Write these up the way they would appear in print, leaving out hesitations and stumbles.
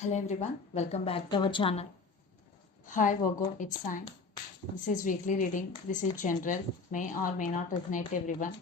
Hello everyone, welcome back to our channel. Hi Virgo, it's time. This is weekly reading. This is general, may or may not resonate everyone.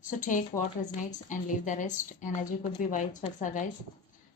So take what resonates and leave the rest. Energy could be vice versa, guys.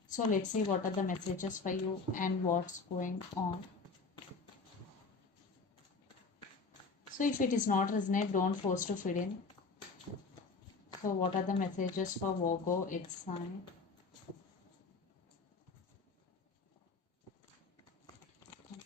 So let's see what are the messages for you and what's going on. So if it is not resonate, don't force to fit in. So what are the messages for Virgo? It's time.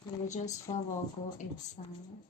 Messages for Virgo, it's time.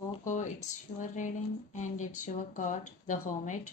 Virgo, it's your reading and it's your card, the Hermit.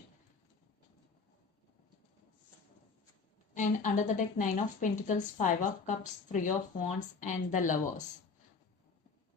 And under the deck, Nine of Pentacles, Five of Cups, Three of Wands, and the Lovers.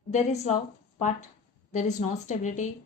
There is love, but there is no stability,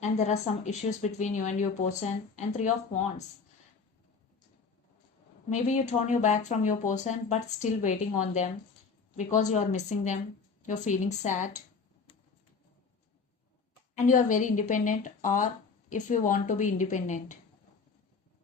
and there are some issues between you and your person. And Three of Wands. Maybe you turn your back from your person, but still waiting on them because you are missing them. You're feeling sad, and you are very independent, or if you want to be independent,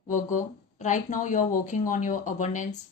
Virgo. Right now, you are working on your abundance,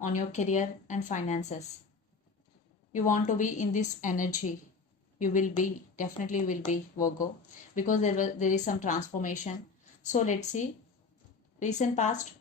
on your career and finances. You want to be in this energy. You will be, definitely will be, Virgo, because there is some transformation. So let's see. Recent past,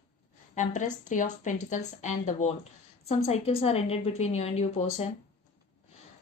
Empress, Three of Pentacles, and the World. Some cycles are ended between you and your person.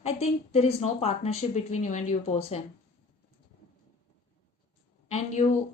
I think there is no partnership between you and your person, and you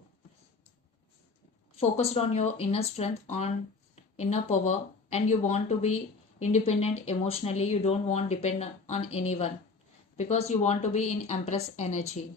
focused on your inner strength, on inner power, and you want to be independent emotionally. You don't want to depend on anyone because you want to be in Empress energy.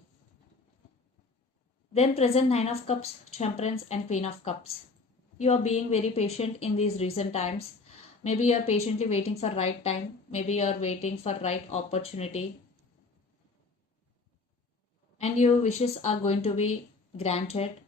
Then present Nine of Cups, Temperance, and Queen of Cups. You are being very patient in these recent times. Maybe you are patiently waiting for right time. Maybe you are waiting for right opportunity. And your wishes are going to be granted.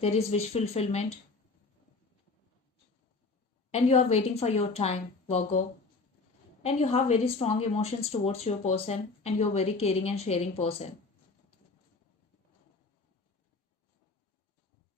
There is wish fulfillment. And you are waiting for your time, Virgo. And you have very strong emotions towards your person, and you are very caring and sharing person.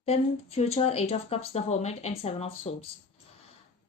Then future, Eight of Cups, the Hermit, and Seven of Swords.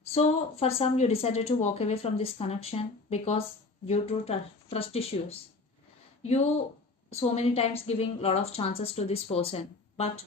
So for some, you decided to walk away from this connection because due to trust issues. You so many times giving lot of chances to this person, but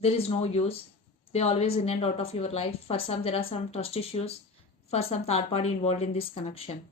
there is no use. They always in and out of your life. For some, there are some trust issues. For some, third party involved in this connection.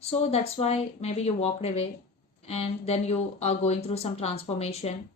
So that's why maybe you walked away, and then you are going through some transformation.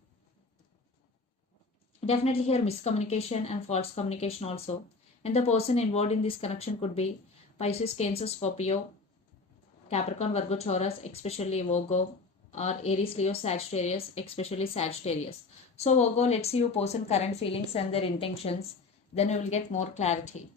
Definitely here miscommunication and false communication also. And the person involved in this connection could be Pisces, Cancer, Scorpio, Capricorn, Virgo, Taurus, especially Virgo, or Aries, Leo, Sagittarius, especially Sagittarius. So Virgo, let's see your person current feelings and their intentions. Then you will get more clarity.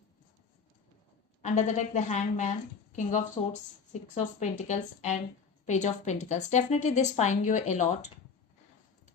Under the deck, the Hangman, King of Swords, Six of Pentacles, and Page of Pentacles. Definitely this find you a lot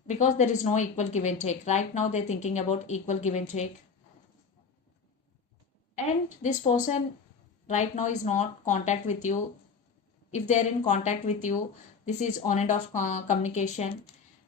because there is no equal give and take. Right now they're thinking about equal give and take. And this person right now is not contact with you. If they're in contact with you, this is on and off communication,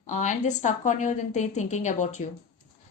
and they stuck on you, then they're thinking about you.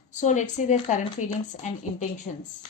So let's see their current feelings and intentions.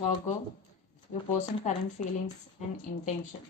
Virgo, your person current feelings and intentions.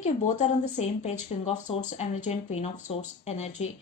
think you both are on the same page, King of Swords energy and Queen of Swords energy.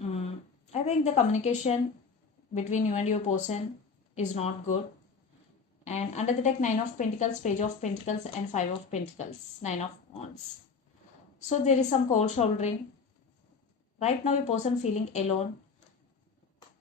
I think the communication between you and your person is not good. And under the deck, 9 of Pentacles, Page of Pentacles, and 5 of Pentacles, 9 of Wands. So there is some cold shouldering. Right now, your person feeling alone,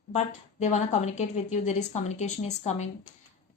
but they want to communicate with you. There is communication is coming.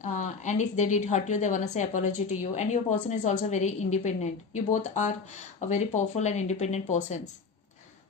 And if they did hurt you, they want to say apology to you. And your person is also very independent. You both are a very powerful and independent persons.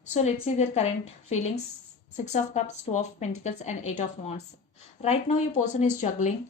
So let's see their current feelings. 6 of Cups, 2 of Pentacles, and 8 of Wands. Right now, your person is juggling,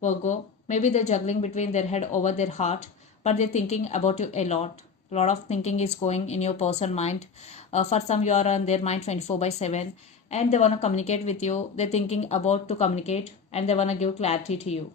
Virgo. Maybe they're juggling between their head over their heart, but they're thinking about you a lot. A lot of thinking is going in your person mind. For some, you are on their mind 24/7, and they want to communicate with you. They're thinking about to communicate, and they want to give clarity to you,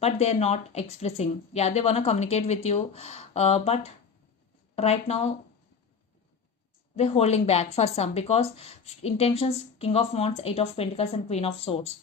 but they're not expressing. Yeah, they want to communicate with you, but right now they're holding back for some, because intentions, King of Wands, 8 of Pentacles, and Queen of Swords.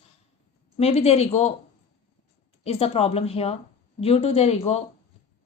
Maybe their ego is the problem here. Due to their ego,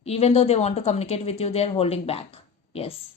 even though they want to communicate with you, they are holding back. Yes.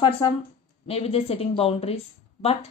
For some, maybe they're setting boundaries, but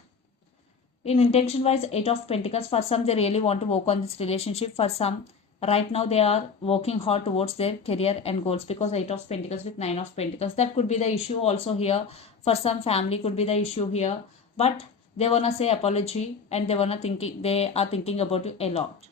in intention wise, 8 of Pentacles, for some they really want to work on this relationship. For some, right now they are working hard towards their career and goals, because 8 of Pentacles with 9 of Pentacles, that could be the issue also here. For some, family could be the issue here, but they want to say apology, and they are thinking about you a lot.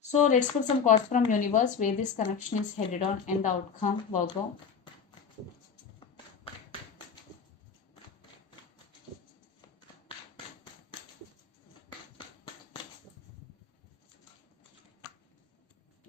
So let's put some cards from universe where this connection is headed on and the outcome, Virgo.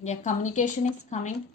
Yeah, communication is coming,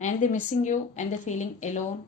and they're missing you, and they're feeling alone,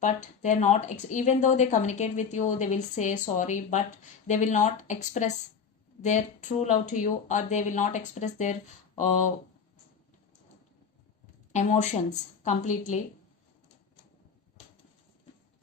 but they're not, even though they communicate with you, they will say sorry, but they will not express their true love to you, or they will not express their emotions completely.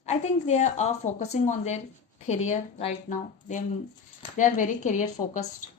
I think they are focusing on their career right now. They are very career focused.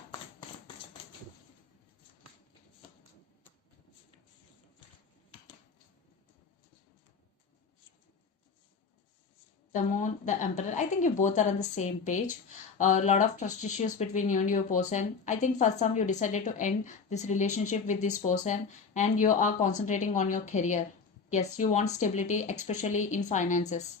The Moon, the Emperor. I think you both are on the same page. A lot of trust issues between you and your person. I think for some, you decided to end this relationship with this person, and you are concentrating on your career. Yes, you want stability, especially in finances.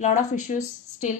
A lot of issues still.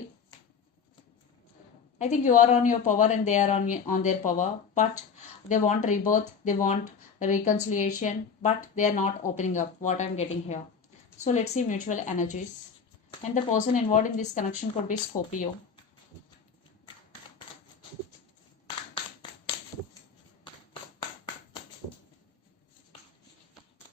I think you are on your power, and they are on their power, but they want rebirth, they want reconciliation, but they are not opening up. What I'm getting here. So let's see mutual energies. And the person involved in this connection could be Scorpio.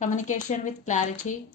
Communication with clarity,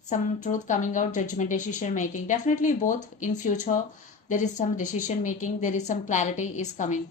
some truth coming out, judgment, decision making. Definitely both in future, there is some decision making, there is some clarity is coming.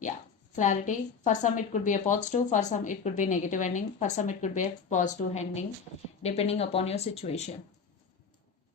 Yeah, clarity. For some it could be a positive, for some it could be negative ending, for some it could be a positive ending, depending upon your situation.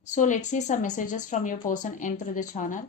So let's see some messages from your person and through the channel.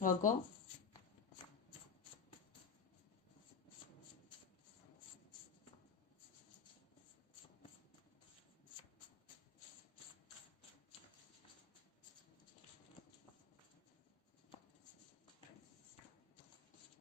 Virgo.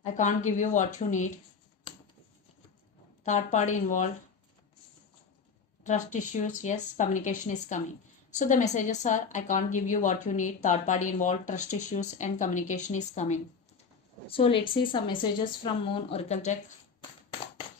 I can't give you what you need. Third party involved. Trust issues, yes, communication is coming. So the messages are, I can't give you what you need, third party involved, trust issues, and communication is coming. So let's see some messages from Moon Oracle deck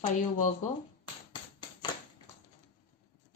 for you, Virgo.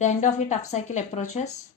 The end of your tough cycle approaches.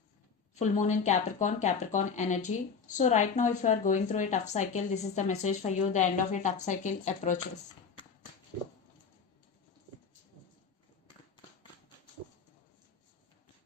Full moon in Capricorn, Capricorn energy. So right now, if you are going through a tough cycle, this is the message for you. The end of your tough cycle approaches.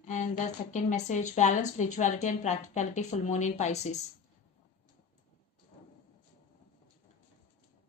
And the second message, balance, spirituality and practicality, full moon in Pisces.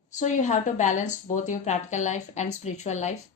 So you have to balance both your practical life and spiritual life.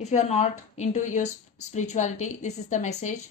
If you are not into your spirituality, this is the message.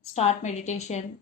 Start meditation.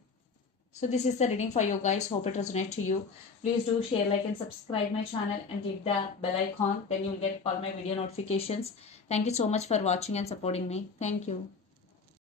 So this is the reading for you guys. Hope it resonates to you. Please do share, like and subscribe my channel and click the bell icon. Then you will get all my video notifications. Thank you so much for watching and supporting me. Thank you.